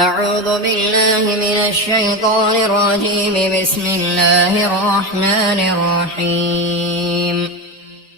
أعوذ بالله من الشيطان الرجيم. بسم الله الرحمن الرحيم.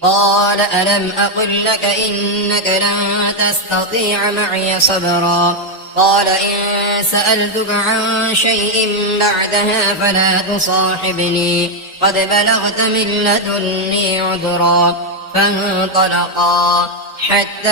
قال ألم أقل لك إنك لن تستطيع معي صبرا. قال إن سألتك عن شيء بعدها فلا تصاحبني قد بلغت من لدني عذرا. فانطلقا حتى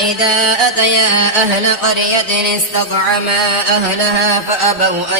إذا أتيا أهل قرية استطعما أهلها فأبوا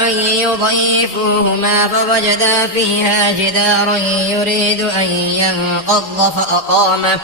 أن يضيفوهما فوجدا فيها جدارا يريد أن ينقض فأقامه.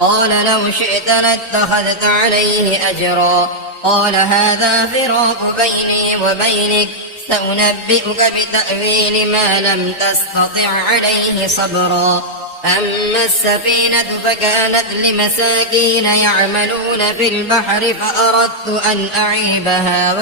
قال لو شئت لاتخذت عليه أجرا. قال هذا فراق بيني وبينك سأنبئك بتأويل ما لم تستطع عليه صبرا. أما السفينة فكانت لمساكين يعملون في البحر فأردت أن أعيبها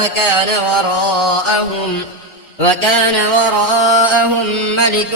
وكان وراءهم ملك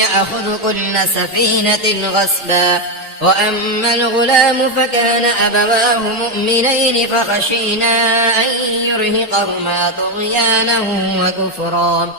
يأخذ كل سفينة غصبا. وأما الغلام فكان أبواه مؤمنين فخشينا أن يرهقهما طغيانا وكفرا.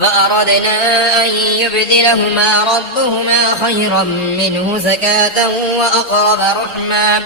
فأردنا أن يبدلهما ربهما خيرا منه زكاة وأقرب رحما.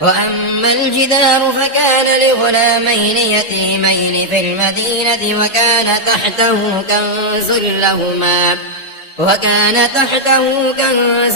وأما الجدار فكان لغلامين يتيمين في المدينة وكان تحته كنز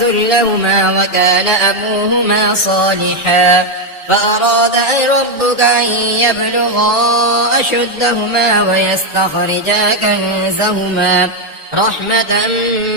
لهما وكان أبوهما صالحا. فأراد ربك أن يبلغا أشدهما ويستخرجا كنزهما رحمة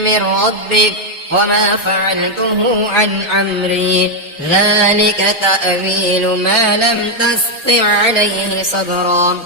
من ربك وما فعلته عن أمري ذلك تأويل ما لم تستطع عليه صبرا.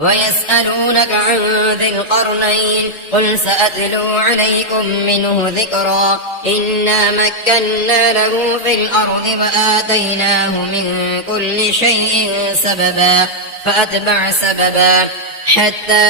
ويسألونك عن ذي القرنين قل سأتلو عليكم منه ذكرا. إنا مكنا له في الأرض وآتيناه من كل شيء سببا فأتبع سببا حتى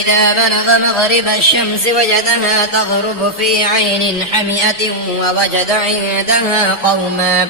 إذا بلغ مغرب الشمس وجدها تغرب في عين حمئة ووجد عندها قوما.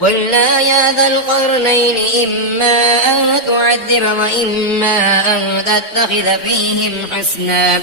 قلنا يا ذا القرنين إما أن تعذب وإما أن تتخذ فيهم حسنا.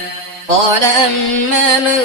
قال أما من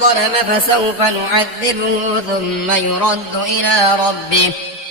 ظلم فسوف نعذبه ثم يرد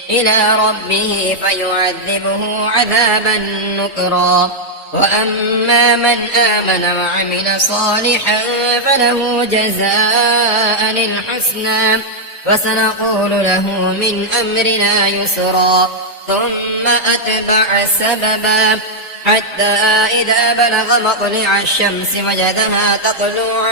إلى ربه فيعذبه عذابا نكرا. وأما من آمن وعمل صالحا فله جزاء الحسنى فسنقول له من أمرنا يسرا. ثم أتبع سببا حتى إذا بلغ مطلع الشمس وجدها تطلع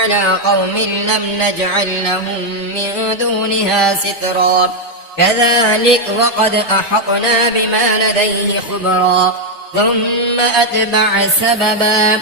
على قوم لم نجعل لهم من دونها سترا. كذلك وقد أحطنا بما لديه خبرا. ثم أتبع سببا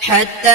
حتى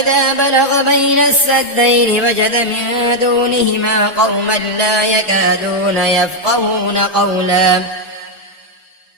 إذا بلغ بين السدين وجد من دونهما قوما لا يكادون يفقهون قولا.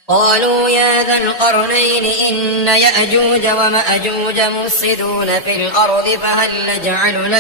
قالوا يا ذا القرنين إن يأجوج ومأجوج مفسدون في الأرض فهل نجعل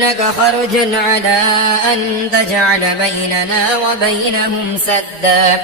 لك خرجا على أن تجعل بيننا وبينهم سدا.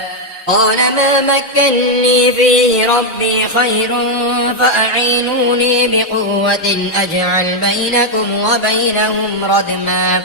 قال ما مكني فيه ربي خير فأعينوني بقوة أجعل بينكم وبينهم ردما.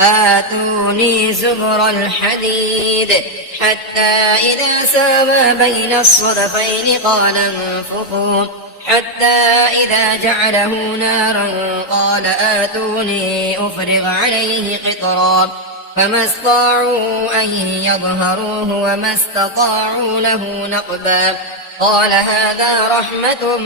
آتوني زبر الحديد حتى إذا ساوى بين الصدفين قال انفخوا حتى إذا جعله نارا قال آتوني أفرغ عليه قطرا. فما استطاعوا أن يظهروه وما استطاعوا له نقبا. قال هذا رحمة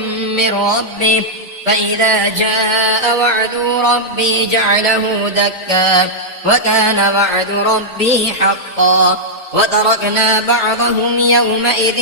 من ربي فإذا جاء وعد ربي جعله دكا وكان وعد ربي حقا. وتركنا بعضهم يومئذ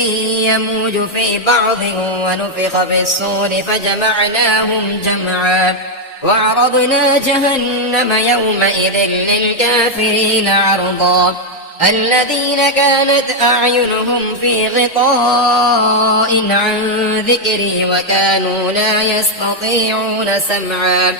يموج في بعض ونفخ في الصور فجمعناهم جمعا. وعرضنا جهنم يومئذ للكافرين عرضا. الذين كانت أعينهم في غطاء عن ذكري وكانوا لا يستطيعون سمعا.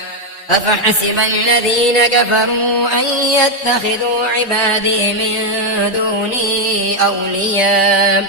أفحسب الذين كفروا أن يتخذوا عبادي من دوني أولياء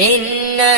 إنا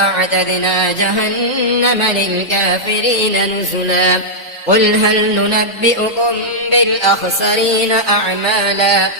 أعتدنا جهنم للكافرين نزلا قل هل ننبئكم بالأخسرين أعمالا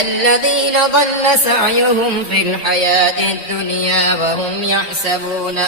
الذين ضل سعيهم في الحياة الدنيا وهم يحسبون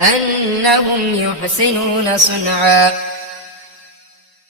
أنهم يحسنون صنعا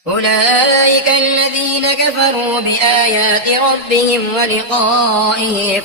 أولئك الذين كفروا بآيات ربهم ولقائه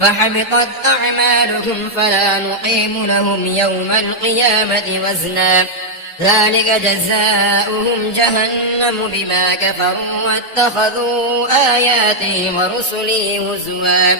فحبطت أعمالهم فلا نقيم لهم يوم القيامة وزنا ذلك جزاؤهم جهنم بما كفروا واتخذوا آياتي ورسلي هزوا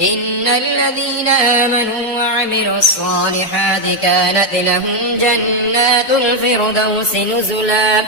إن الذين آمنوا وعملوا الصالحات كانت لهم جنات الفردوس نزلا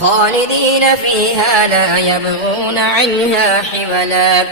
خالدين فيها لا يبغون عنها حولا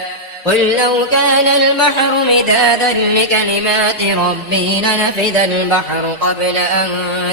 قل لو كان البحر مدادا لكلمات ربي لنفد البحر قبل أن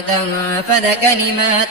تنفد كلمات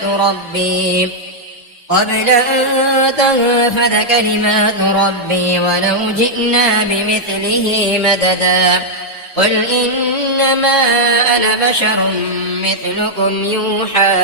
ربي ولو جئنا بمثله مددا قل إنما أنا بشر مثلكم يوحى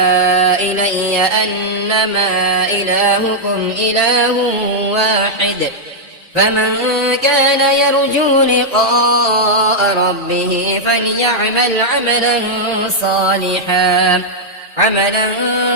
إلي أنما إلهكم إله واحد فمن كان يرجو لقاء ربه فليعمل عملا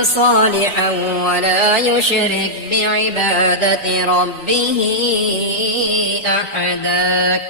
صالحا ولا يشرك بعبادة ربه أحدا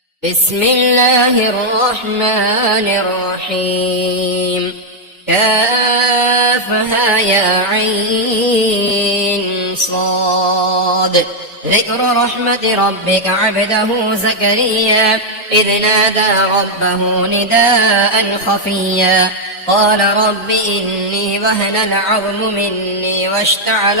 بسم الله الرحمن الرحيم كافها يا عين صاد ذكر رحمة ربك عبده زكريا إذ نادى ربه نداء خفيا قال رب إني وهن العظم مني واشتعل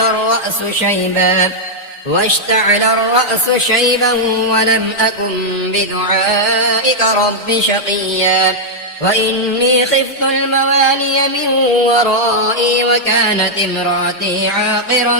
الرأس شيبا ولم أكن بدعائك رب شقيا وإني خفت الموالي من ورائي وكانت امرأتي عاقرا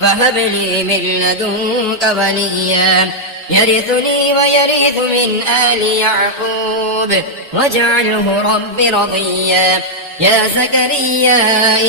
فهب لي من لدنك وليا يرثني ويرث من آل يعقوب واجعله رب رضيا يا زكريا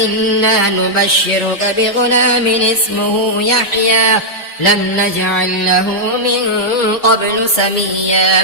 إنا نبشرك بغلام اسمه يحيى لم نجعل له من قبل سميا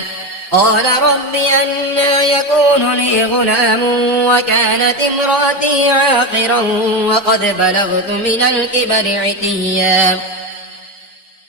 قال رب أنى يكون لي غلام وكانت امرأتي عاقرا وقد بلغت من الكبر عتيا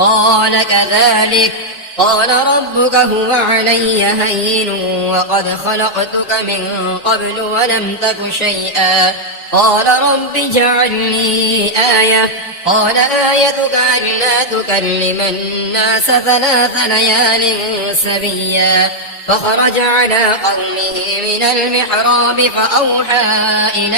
قال كذلك قال ربك هو علي هين وقد خلقتك من قبل ولم تك شيئا قال رب اجعل لي آية قال آيتك ألا تكلم الناس 3 ليال سبيا فخرج على قومه من المحراب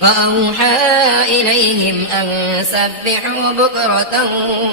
فأوحى إليهم أن سبحوا بكرة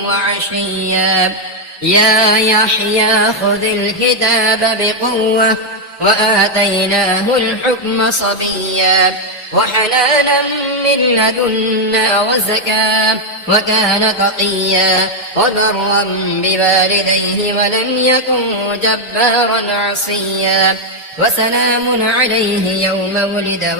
وعشيا يا يحيى خذ الكتاب بقوة وآتيناه الحكم صبيا وحنانا من لدنا وزكاة وكان تقيا وبرا بوالديه ولم يكن جبارا عصيا وسلام عليه يوم ولد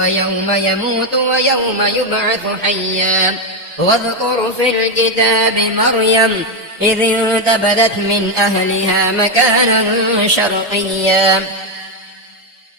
ويوم يموت ويوم يبعث حيا واذكر في الكتاب مريم إذ انتبذت من أهلها مكانا شرقيا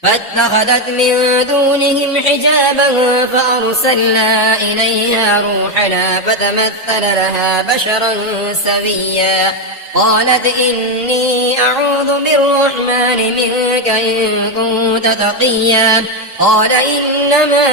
فاتخذت من دونهم حجابا فأرسلنا إليها روحنا فتمثل لها بشرا سويا قالت إني أعوذ بالرحمن منك إن كنت تقيا قال إنما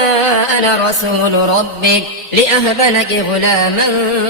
أنا رسول ربك لأهب لك غلاما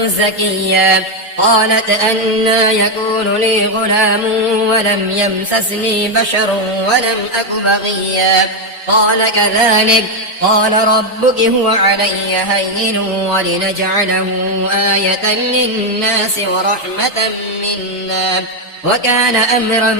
زكيا قالت أنى يكون لي غلام ولم يمسسني بشر ولم أك بغيا قال كذلك قال ربك هو علي هين ولنجعله آية للناس ورحمة منا وكان أمرا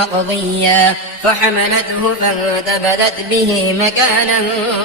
مقضيا فحملته فانتبذت به مكانا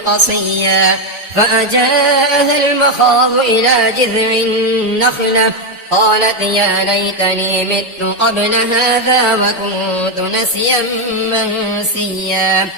قصيا فأجاءها المخاض إلى جذع النخلة قالت يا ليتني مت قبل هذا وكنت نسيا منسيا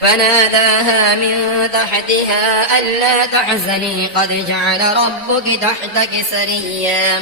فناداها من تحتها ألا تحزني قد جعل ربك تحتك سريا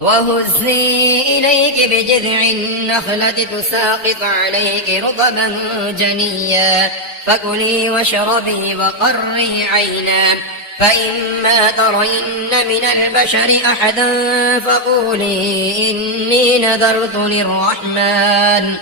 وهزي إليك بجذع النخلة تساقط عليك رطبا جنيا فكلي واشربي وقري عينا فإما ترين من البشر أحدا فقولي إني نذرت للرحمن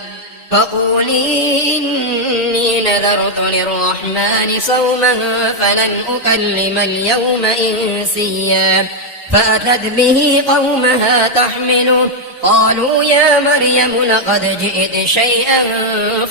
صوما فلن أكلم اليوم إنسيا فأتت به قومها تحمله قالوا يا مريم لقد جئت شيئا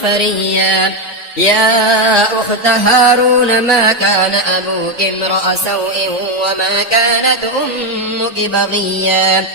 فريا يا أخت هارون ما كان أبوك امرأ سوء وما كانت أمك بغيا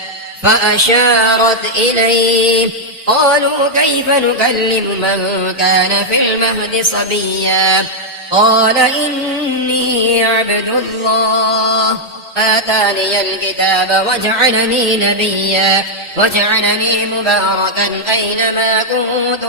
فأشارت إليه قالوا كيف نكلم من كان في المهد صبيا قال إني عبد الله آتاني الكتاب وجعلني نبيا وجعلني مباركا أينما كنت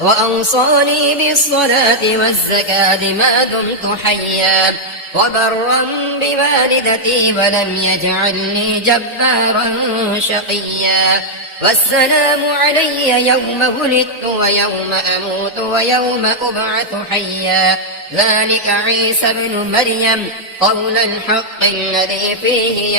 وأوصاني بالصلاة والزكاة ما دمت حيا وبرا بوالدتي ولم يجعلني جبارا شقيا والسلام علي يوم ولدت ويوم أموت ويوم أبعث حيا ذلك عيسى ابن مريم قول الحق الذي فيه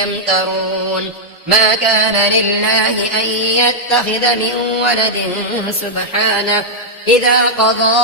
يمترون ما كان لله أن يتخذ من ولد سبحانه إذا قضى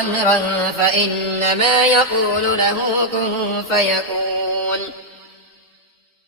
أمرا فإنما يقول له كن فيكون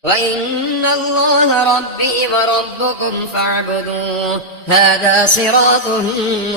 وإن الله ربي وربكم فاعبدوه هذا صراط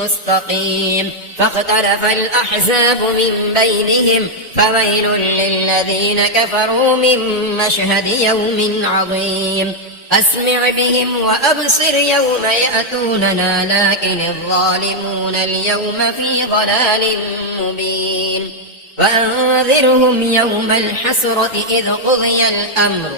مستقيم فاختلف الأحزاب من بينهم فويل للذين كفروا من مشهد يوم عظيم أسمع بهم وأبصر يوم يأتوننا لكن الظالمون اليوم في ضلال مبين وأنذرهم يوم الحسرة إذ قضي الأمر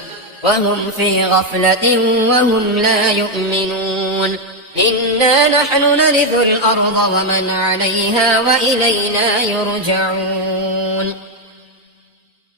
وهم في غفلة وهم لا يؤمنون إنا نحن نرث الأرض ومن عليها وإلينا يرجعون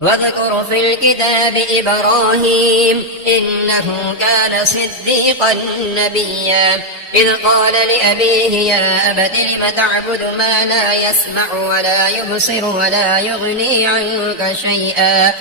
واذكر في الكتاب إبراهيم إنه كان صديقا نبيا إذ قال لأبيه يا أبت لم تعبد ما لا يسمع ولا يبصر ولا يغني عنك شيئا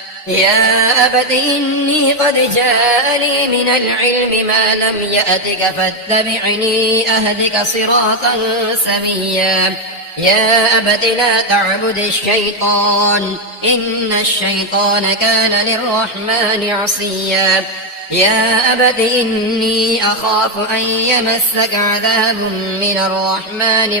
يا أبت إني قد جاءني من العلم ما لم يأتك فاتبعني أهدك صراطا سويا يا أبت لا تعبد الشيطان إن الشيطان كان للرحمن عصيا يا أبت إني أخاف أن يمسك عذاب من الرحمن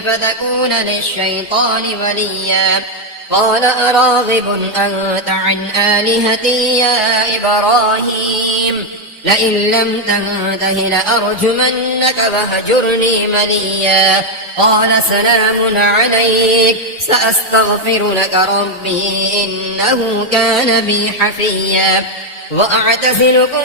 فتكون للشيطان وليا قال أراغب أنت عن آلهتي يا إبراهيم لئن لم تنته لأرجمنك فاهجرني مليا قال سلام عليك سأستغفر لك ربي إنه كان بي حفيا وأعتزلكم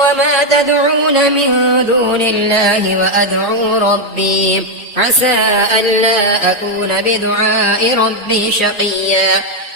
وما تدعون من دون الله وأدعو ربي عسى ألا أكون بدعاء ربي شقيا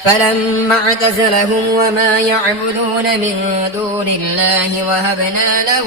فلما اعتزلهم وما يعبدون من دون الله وهبنا له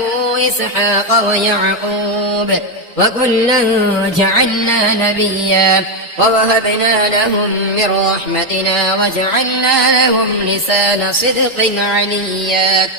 إسحاق ويعقوب وكلا جعلنا نبيا ووهبنا لهم من رحمتنا وجعلنا لهم لسان صدق عليا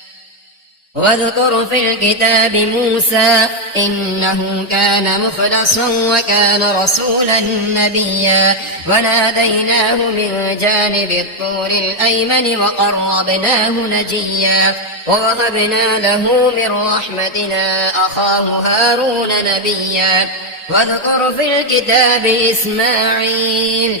واذكر في الكتاب موسى إنه كان مخلصا وكان رسولا نبيا وناديناه من جانب الطور الأيمن وقربناه نجيا ووهبنا له من رحمتنا أخاه هارون نبيا واذكر في الكتاب إسماعيل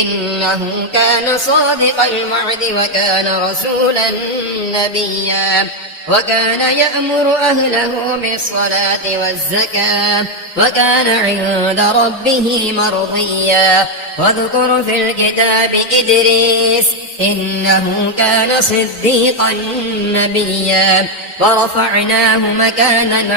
إنه كان صادق الوعد وكان رسولا نبيا وكان يأمر أهله بالصلاة والزكاة وكان عند ربه مرضيا واذكر في الكتاب إدريس إنه كان صديقا نبيا ورفعناه مكانا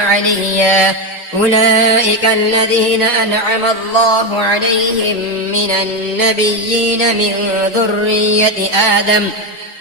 عليا أولئك الذين أنعم الله عليهم من النبيين من ذرية آدم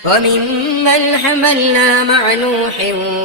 وممن حملنا مع نوح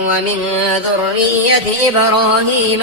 ومن ذرية إبراهيم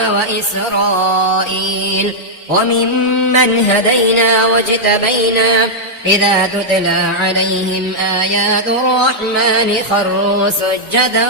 وإسرائيل وممن هدينا واجتبينا إذا تتلى عليهم آيات الرحمن خروا سجدا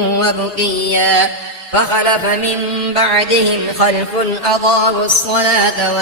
وبكيا فخلف من بعدهم خلف أضاعوا الصلاة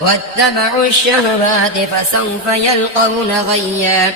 واتبعوا الشهوات فسوف يلقون غيا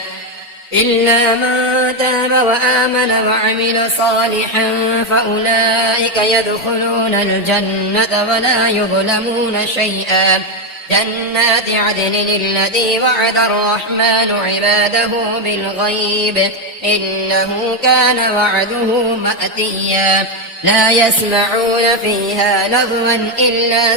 إلا من تاب وآمن وعمل صالحا فأولئك يدخلون الجنة ولا يظلمون شيئا جنات عدن التي وعد الرحمن عباده بالغيب إنه كان وعده مأتيا لا يسمعون فيها لغوا إلا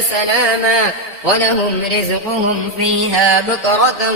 سلاما ولهم رزقهم فيها بكرة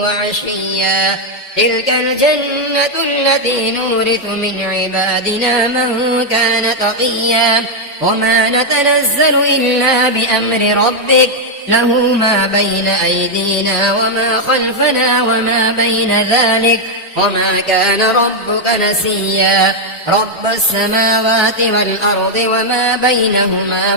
وعشيا تلك الجنة التي نورث من عبادنا من كان تقيا وما نتنزل إلا بأمر ربك له ما بين أيدينا وما خلفنا وما بين ذلك وما كان ربك نسيا رب السماوات والأرض وما بينهما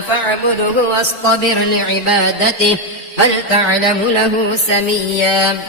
فاعبده واصطبر لعبادته هل تعلم له سميا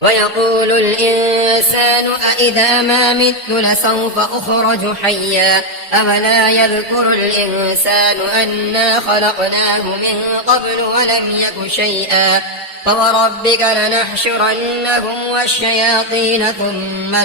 ويقول الإنسان أإذا ما مت لسوف أخرج حيا أولا يذكر الإنسان أنا خلقناه من قبل ولم يك شيئا فوربك لنحشرنهم والشياطين ثم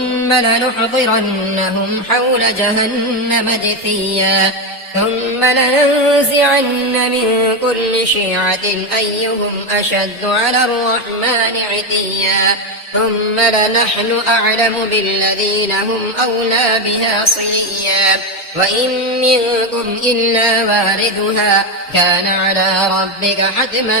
لنحضرنهم حول جهنم جثيا ثم لننزعن من كل شيعة أيهم أشد على الرحمن عتيا ثم لنحن أعلم بالذين هم أولى بها صليا وإن منكم إلا واردها كان على ربك حتما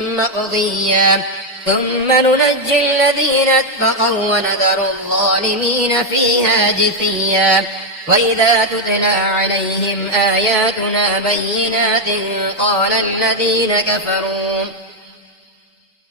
مقضيا ثم ننجي الذين اتقوا ونذر الظالمين فيها جثيا وإذا تتلى عليهم آياتنا بينات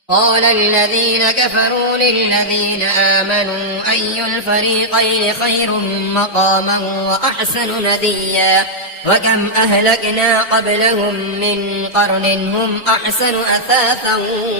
قال الذين كفروا للذين آمنوا أي الفريقين خير مقاما وأحسن نديا وكم أهلكنا قبلهم من قرن هم أحسن أثاثا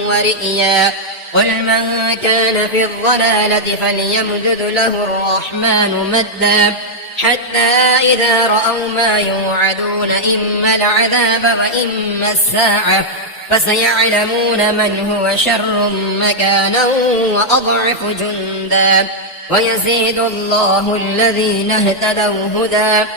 ورئيا قل من كان في الضلالة فليمدد له الرحمن مدا حتى إذا رأوا ما يوعدون إما العذاب وإما الساعة فسيعلمون من هو شر مكانا وأضعف جندا ويزيد الله الذين اهتدوا هدى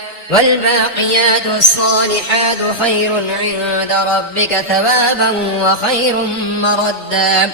والباقيات الصالحات خير عند ربك ثوابا وخير مردا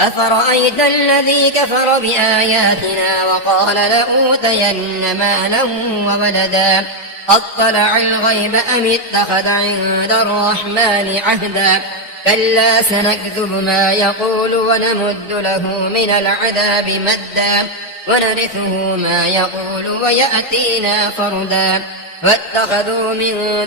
أفرأيت الذي كفر بآياتنا وقال لأوتين مالا وولدا أطلع الغيب أم اتخذ عند الرحمن عهدا كلا سنكتب ما يقول ونمد له من العذاب مدا ونرثه ما يقول ويأتينا فردا واتخذوا من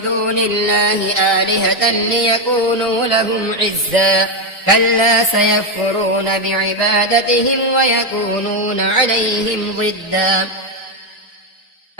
دون الله آلهة ليكونوا لهم عزا كلا سيكفرون بعبادتهم ويكونون عليهم ضدا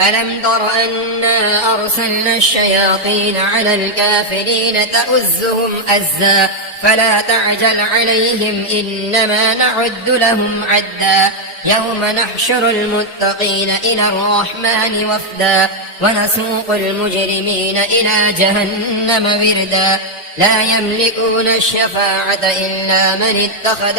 ألم تر أنا أرسلنا الشياطين على الكافرين تؤزهم أزا فلا تعجل عليهم إنما نعد لهم عدا يوم نحشر المتقين إلى الرحمن وفدا ونسوق المجرمين إلى جهنم وردا لا يملكون الشفاعة إلا من اتخذ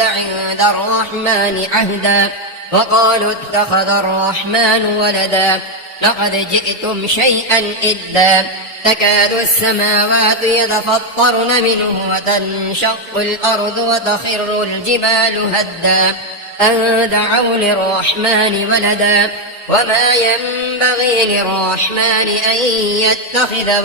عند الرحمن عهدا وقالوا اتخذ الرحمن ولدا لقد جئتم شيئا إدا تكاد السماوات يتفطرن منه وتنشق الأرض وتخر الجبال هدا أن دعوا للرحمن ولدا وما ينبغي للرحمن أن يتخذ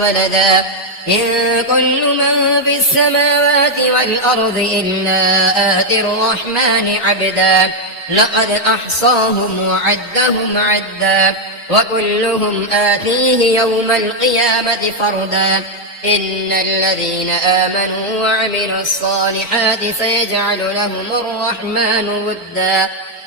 ولدا إن كل من في السماوات والأرض إلا آتي الرحمن عبدا لقد أحصاهم وعدهم عدا وكلهم آتيه يوم القيامة فردا إن الذين آمنوا وعملوا الصالحات سيجعل لهم الرحمن ودا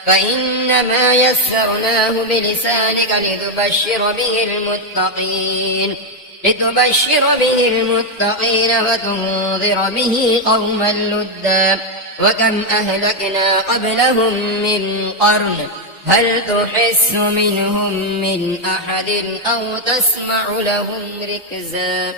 فإنما يسرناه بلسانك لتبشر به المتقين وتنذر به قوما لدا وكم أهلكنا قبلهم من قرن هل تحس منهم من أحد أو تسمع لهم ركزا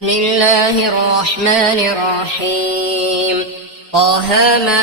بسم الله الرحمن الرحيم طه ما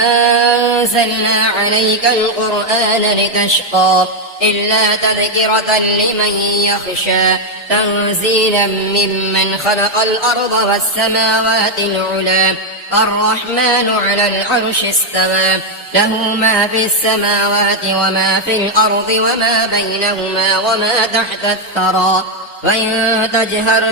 أنزلنا عليك القرآن لتشقى إلا تذكرة لمن يخشى تنزيلا ممن خلق الأرض والسماوات العلى الرحمن على العرش استوى له ما في السماوات وما في الأرض وما بينهما وما تحت الثرى وإن تجهر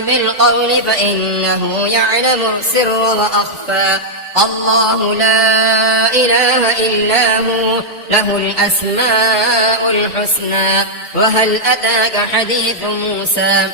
بالقول فإنه يعلم السر وأخفى الله لا إله إلا هو له الأسماء الحسنى وهل أتاك حديث موسى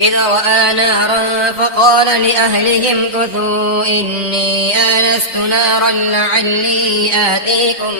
إذ رأى نارا فقال لأهلهم كثوا إني آنست نارا لعلي آتيكم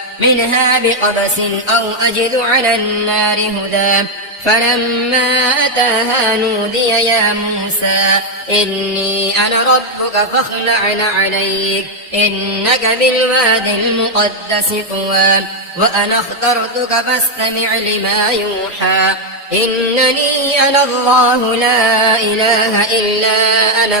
منها بقبس أو أجد على النار هدى فلما أتاها نودي يا موسى إني أنا ربك فاخلع عليك إنك بالواد المقدس طوى وأنا اخترتك فاستمع لما يوحى إنني أنا الله لا إله إلا أنا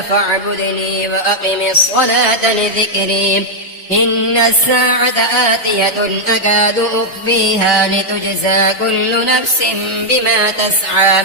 فاعبدني وأقم الصلاة لذكري إن الساعة آتية أكاد أخفيها لتجزى كل نفس بما تسعى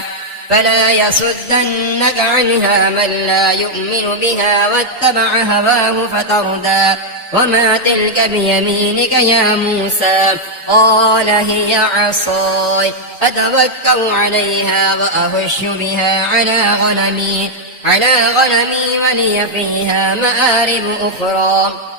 فلا يصدنك عنها من لا يؤمن بها واتبع هواه فتردى وما تلك بيمينك يا موسى قال هي عصاي أتوكأ عليها وأهش بها على غنمي ولي فيها مآرب أخرى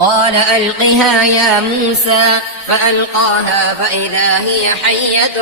قال ألقها يا موسى فألقاها فإذا هي حية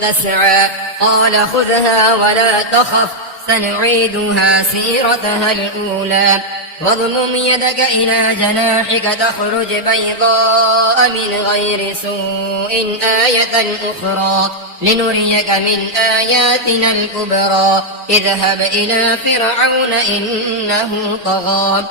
تسعى قال خذها ولا تخف سنعيدها سيرتها الأولى واضمم يدك إلى جناحك تخرج بيضاء من غير سوء آية أخرى لنريك من آياتنا الكبرى اذهب إلى فرعون إنه طغى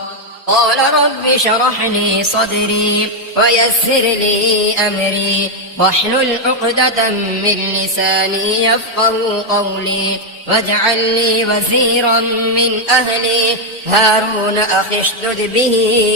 قال رب اشرح لي صدري ويسر لي أمري واحلل عقدة من لساني يفقه قولي واجعل لي وزيرا من أهلي هارون أخي اشدد به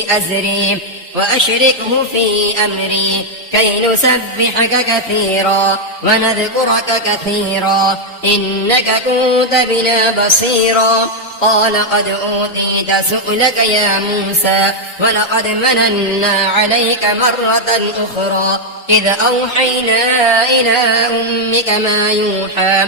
أزري وأشركه في أمري كي نسبحك كثيرا ونذكرك كثيرا إنك كنت بنا بصيرا قال قد أوتيت سؤلك يا موسى ولقد مننا عليك مرة أخرى إذ أوحينا إلى أمك ما يوحى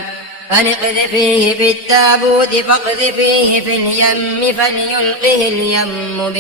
أن اقذفيه في التابوت فاقذفيه في اليم فليلقه اليم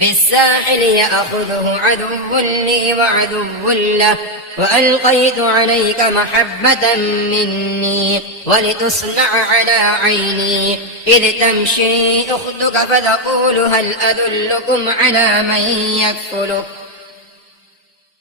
بالساحل يأخذه عدو لي وعدو له وألقيت عليك محبة مني ولتصنع على عيني إذ تمشي أختك فتقول هل أدلكم على من يكفله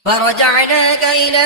فرجعناك إلى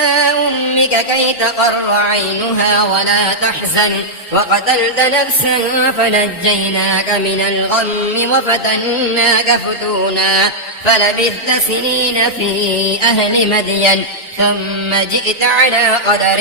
أمك كي تقر عينها ولا تحزن وقتلت نفسا فنجيناك من الغم وفتناك فتونا فلبثت سنين في أهل مدين ثم جئت على قدر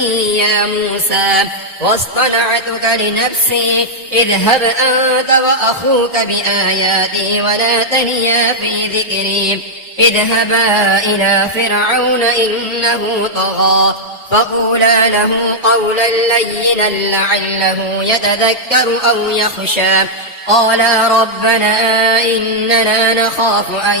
يا موسى واصطنعتك لنفسي اذهب أنت وأخوك بآياتي ولا تنيا في ذكري اذهبا إلى فرعون إنه طغى فقولا له قولا لينا لعله يتذكر أو يخشى قالا ربنا إننا نخاف أن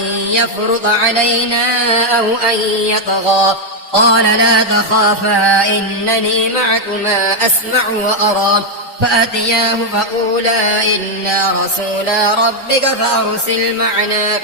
يفرط علينا أو أن يطغى قال لا تخافا إنني معكما أسمع وأرى فأتياه فقولا إنا رسولا ربك فأرسل معنا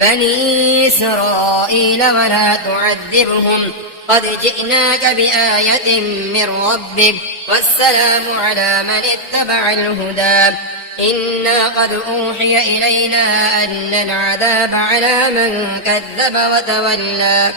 بني إسرائيل ولا تعذبهم قد جئناك بآية من ربك والسلام على من اتبع الهدى إنا قد أوحي إلينا أن العذاب على من كذب وتولى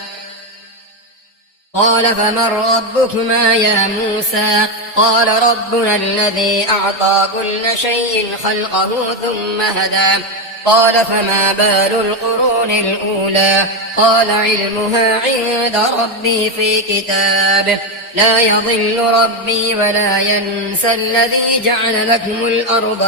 قال فمن ربكما يا موسى قال ربنا الذي أعطى كل شيء خلقه ثم هدى قال فما بال القرون الأولى قال علمها عند ربي في كتاب لا يضل ربي ولا ينسى الذي جعل لكم الأرض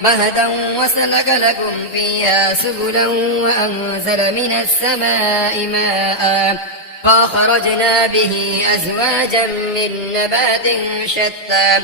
مهدا وسلك لكم فيها سبلا وأنزل من السماء ماء فأخرجنا به أزواجا من نبات شتى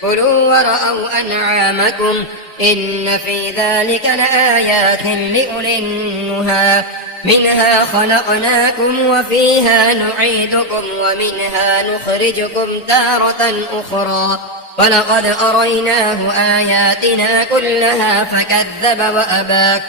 كلوا ورأوا أنعامكم إن في ذلك لآيات لأولي النهى منها خلقناكم وفيها نعيدكم ومنها نخرجكم تارة أخرى ولقد أريناه آياتنا كلها فكذب وأبى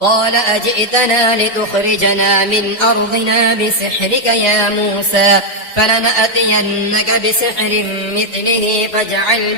قال أجئتنا لتخرجنا من أرضنا بسحرك يا موسى فلنأتينك بسحر مثله فاجعل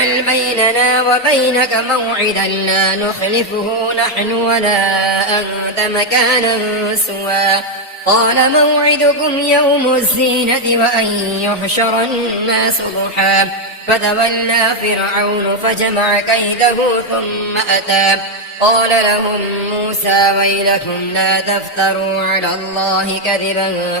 بيننا وبينك موعدا لا نخلفه نحن ولا أنت مكانا سوى قال موعدكم يوم الزينة وأن يحشر الناس ضحى فتولى فرعون فجمع كيده ثم أتى قال لهم موسى ويلكم لا تفتروا على الله كذبا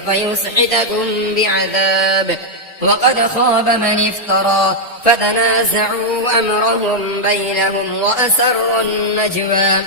فيسحتكم بعذاب وقد خاب من افترى فتنازعوا أمرهم بينهم وأسروا النجوى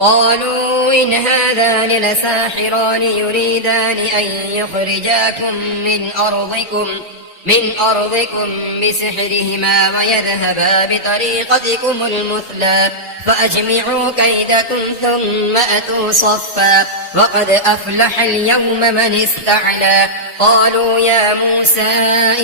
قالوا إن هذان لساحران يريدان أن يخرجاكم من أرضكم بسحرهما ويذهبا بطريقتكم المثلى فأجمعوا كيدكم ثم أتوا صفا وقد أفلح اليوم من استعلى قالوا يا موسى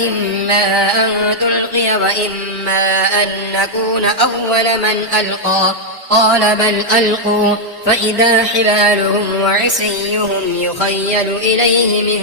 إما أن تلقي وإما أن نكون أول من ألقى قال بل ألقوا فإذا حبالهم وعصيهم يخيل إليه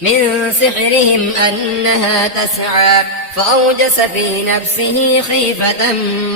من سحرهم أنها تسعى فأوجس في نفسه خيفة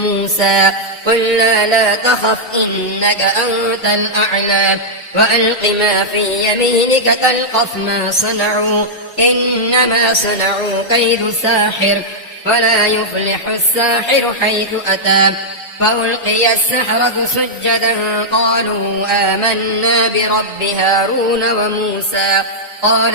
موسى قلنا لا تخف إنك أنت الأعلى وألق ما في يمينك تلقف ما صنعوا إنما صنعوا كيد ساحر ولا يفلح الساحر حيث أتى فألقي السحرة سجدا قالوا آمنا برب هارون وموسى قال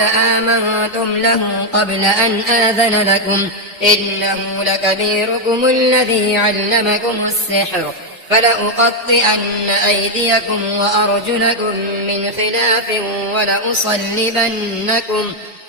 آمنتم له قبل أن آذن لكم إنه لكبيركم الذي علمكم السحر فلأقطئن أيديكم وأرجلكم من خلاف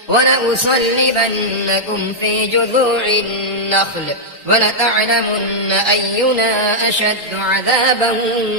ولأصلبنكم في جذوع النخل ولتعلمن أينا أشد عذابا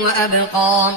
وأبقى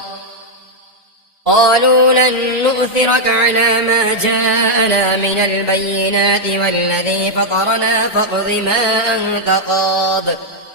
قالوا لن نؤثرك على ما جاءنا من البينات والذي فطرنا فاقض ما أنت قاض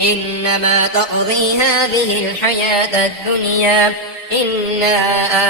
إنما تقضي هذه الحياة الدنيا إنا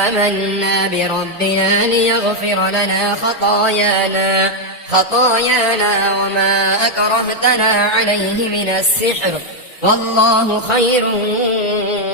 آمنا بربنا ليغفر لنا خطايانا وما أكرهتنا عليه من السحر والله خير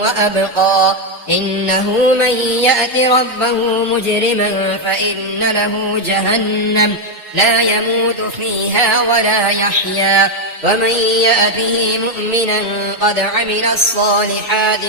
وأبقى إنه من يأت ربه مجرما فإن له جهنم لا يموت فيها ولا يحيا ومن يأته مؤمنا قد عمل الصالحات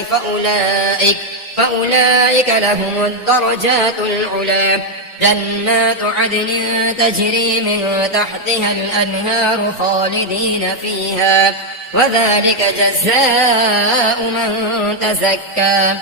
فأولئك لهم الدرجات العلى جنات عدن تجري من تحتها الأنهار خالدين فيها وذلك جزاء من تزكى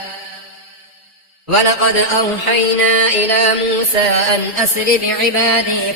ولقد أوحينا إلى موسى أن أسر بعبادي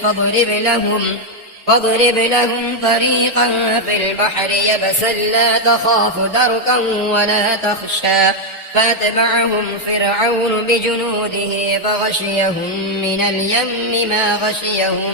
فاضرب لهم طريقا في البحر يبسا لا تخاف دركا ولا تخشى فاتبعهم فرعون بجنوده فغشيهم من اليم ما غشيهم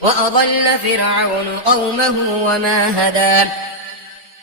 وأضل فرعون قومه وما هدى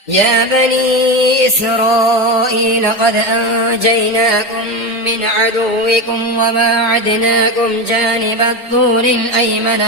يا بني إسرائيل قد أنجيناكم من عدوكم وواعدناكم جانب الطور الأيمن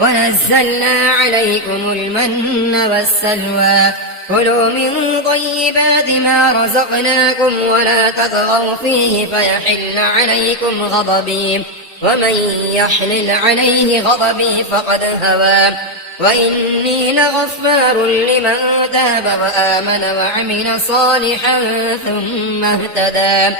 ونزلنا عليكم المن والسلوى كلوا من طيبات ما رزقناكم ولا تطغوا فيه فيحل عليكم غضبي ومن يحلل عليه غضبي فقد هوى وإني لغفار لمن تاب وآمن وعمل صالحا ثم اهتدى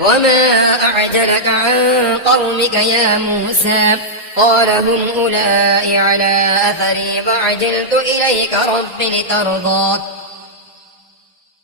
وما أعجلك عن قومك يا موسى قال هم أولئك على أثري فعجلت إليك رب لترضى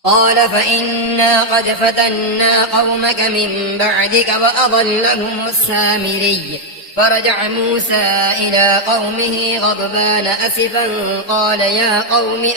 قال فإنا قد فتنا قومك من بعدك وأضلهم السامري فرجع موسى إلى قومه غضبان أسفا قال يا قوم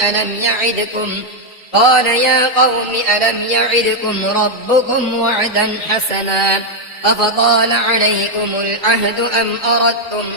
ألم يعدكم ربكم وعدا حسنا أفطال عليكم العهد أم أردتم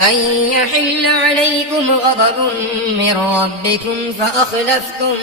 أن يحل عليكم غضب من ربكم فأخلفتم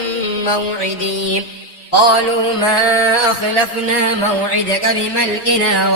موعدي قالوا ما أخلفنا موعدك بملكنا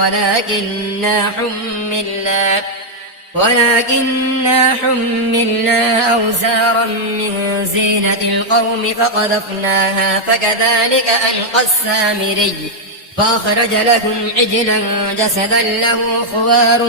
ولكننا حملنا أوزارا من زينة القوم فقذفناها فكذلك ألقى السامري فأخرج لهم عجلا جسدا له خوار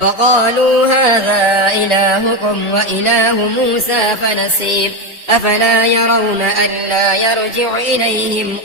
فقالوا هذا إلهكم وإله موسى فنسي أفلا يرون ألا يرجع إليهم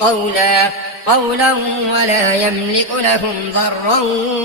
قولا ولا يملك لهم ضرا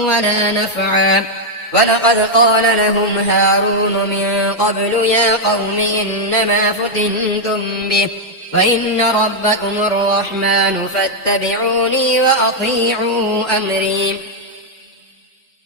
ولا نفعا ولقد قال لهم هارون من قبل يا قوم إنما فتنتم به وإن ربكم الرحمن فاتبعوني وأطيعوا أمري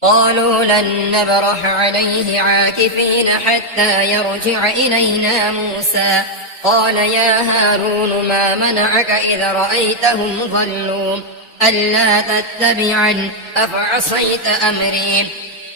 قالوا لن نبرح عليه عاكفين حتى يرجع إلينا موسى قال يا هارون ما منعك إذ رأيتهم ضلوا ألا تتبعن أفعصيت أمري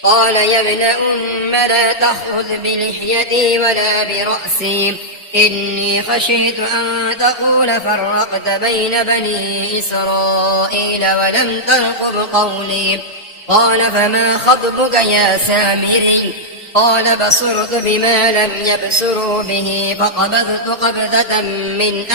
قال يا ابن أم لا تأخذ بلحيتي ولا برأسي إني خشيت أن تقول فرقت بين بني إسرائيل ولم ترقب قولي قال فما خطبك يا سامري قال بصرت بما لم يبصروا به فقبضت قبضة من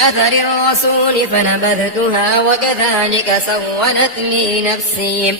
أثر الرسول فنبذتها وكذلك سولت لي نفسي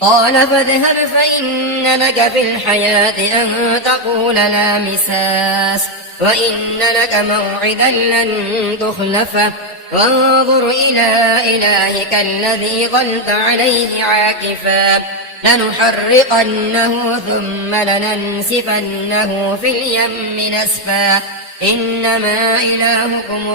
قال فاذهب فإن لك في الحياة أن تقول لا مساس وإن لك موعدا لن تخلفه وانظر إلى إلهك الذي ظلت عليه عاكفا لنحرقنه ثم لننسفنه في اليم نسفا إنما إلهكم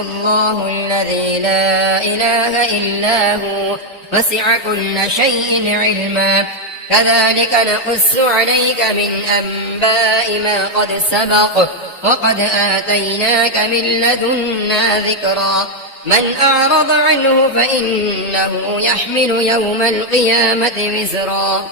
الله الذي لا إله إلا هو وسع كل شيء علما كذلك نقص عليك من أنباء ما قد سبق وقد آتيناك من لدنا ذكرا من أعرض عنه فإنه يحمل يوم القيامة وزرا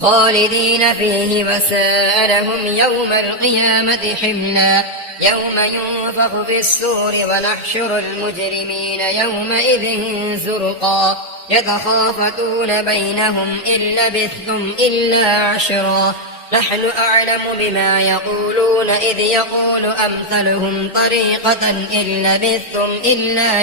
خالدين فيه وساء لهم يوم القيامة حملا يوم ينفخ في الصور ونحشر المجرمين يومئذ زرقا يتخافتون بينهم إن لبثتم إلا عشرا نحن أعلم بما يقولون إذ يقول أمثلهم طريقة إن لبثتم إلا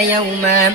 يوما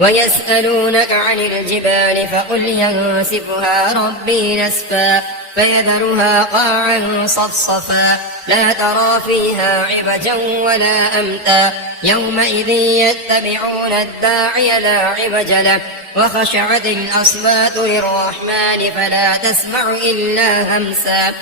ويسألونك عن الجبال فقل ينسفها ربي نسفا فيذرها قاعا صفصفا لا ترى فيها عوجا ولا أمتا يومئذ يتبعون الداعي لا عوج له وخشعت الأصوات للرحمن فلا تسمع إلا همسا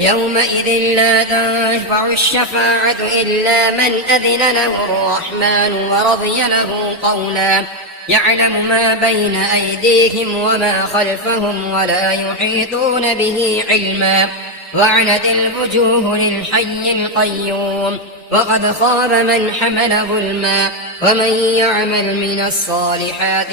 يومئذ لا تنفع الشفاعة إلا من أذن له الرحمن ورضي له قولا يعلم ما بين أيديهم وما خلفهم ولا يحيطون به علما وعنت الوجوه للحي القيوم وقد خاب من حمل ظلما ومن يعمل من الصالحات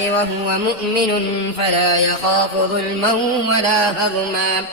وهو مؤمن فلا يخاف ظلما ولا هضما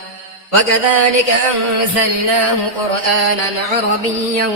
وكذلك أنزلناه قرآنا عربيا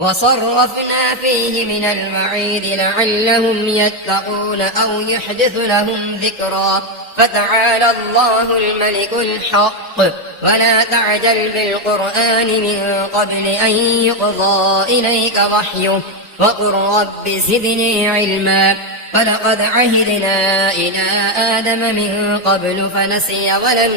وصرفنا فيه من المعيد لعلهم يتقون أو يحدث لهم ذكرا فتعالى الله الملك الحق ولا تعجل بالقرآن من قبل أن يقضى إليك وحيه وقل رب زدني علما ولقد عهدنا إلى آدم من قبل فنسي ولم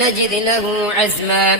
نجد له عزما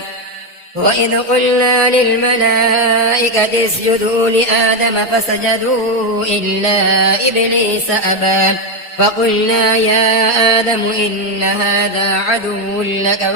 وإذ قلنا للملائكة اسجدوا لآدم فسجدوا إلا إبليس أبى فقلنا يا آدم إن هذا عدو لك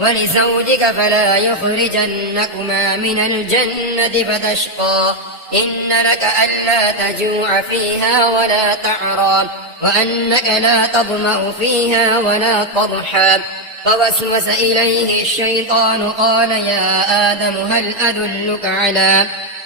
ولزوجك فلا يخرجنكما من الجنة فتشقى إن لك ألا تجوع فيها ولا تعرى وأنك لا تظمأ فيها ولا تضحى فوسوس إليه الشيطان قال يا آدم هل أدلك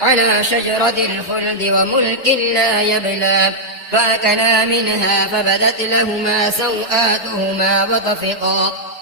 على شجرة الخلد وملك لا يبلى فأكلا منها فبدت لهما سوآتهما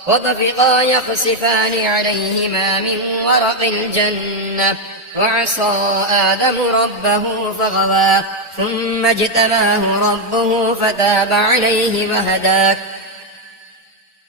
وطفقا يخصفان عليهما من ورق الجنة وعصى آدم ربه فغوى ثم اجتباه ربه فتاب عليه وهدى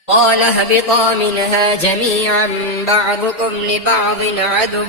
قال اهبطا منها جميعا بعضكم لبعض عدو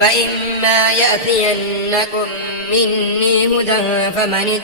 فإما يأتينكم مني هدى فمن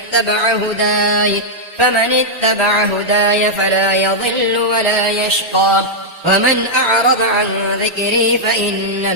اتبع هداي فلا يضل ولا يشقى ومن أعرض عن ذكري فإن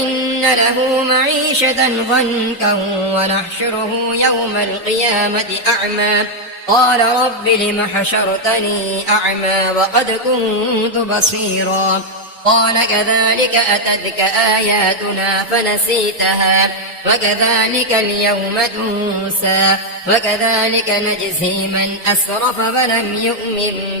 له معيشة ضنكا ونحشره يوم القيامة أعمى قال رب لم حشرتني أعمى وقد كنت بصيرا قال كذلك أتتك آياتنا فنسيتها وكذلك اليوم تنسى وكذلك نجزي من أسرف ولم يؤمن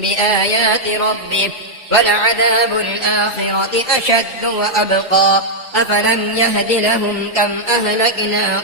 بآيات ربه ولعذاب الآخرة أشد وأبقى أفلم يهد لهم كم أهلكنا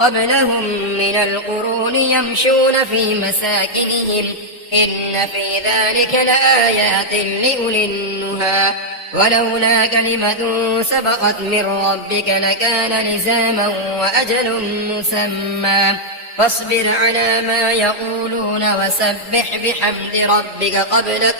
قبلهم من القرون يمشون في مساكنهم إن في ذلك لآيات لأولي النهى ولولا كلمة سبقت من ربك لكان لزاما وأجل مسمى فاصبر على ما يقولون وسبح بحمد ربك قبل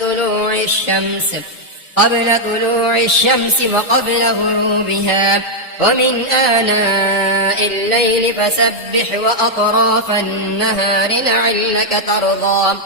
طلوع الشمس وقبل غروبها ومن آناء الليل فسبح وأطراف النهار لعلك ترضى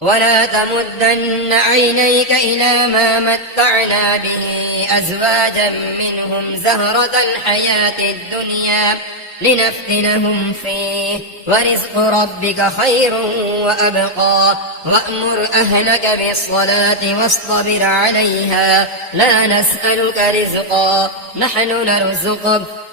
ولا تمدن عينيك إلى ما متعنا به أزواجا منهم زهرة الحياة الدنيا لنفتنهم فيه ورزق ربك خير وأبقى وأمر أهلك بالصلاة واصطبر عليها لا نسألك رزقا نحن نرزقك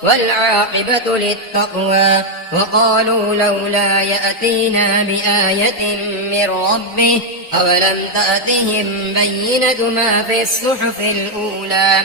والعاقبة للتقوى وقالوا لولا يأتينا بآية من ربه أولم تأتهم بينة ما في الصحف الأولى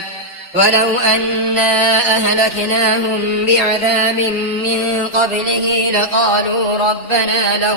ولو أنا أهلكناهم بعذاب من قبله لقالوا ربنا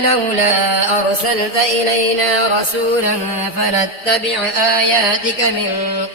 لولا أرسلت إلينا رسولا فنتبع آياتك من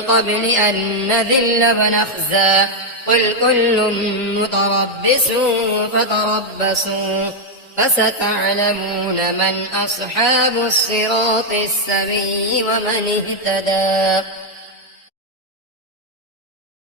قبل أن نذل ونخزى قل كل متربص فتربصوا فستعلمون من أصحاب الصراط السوي ومن اهتدى.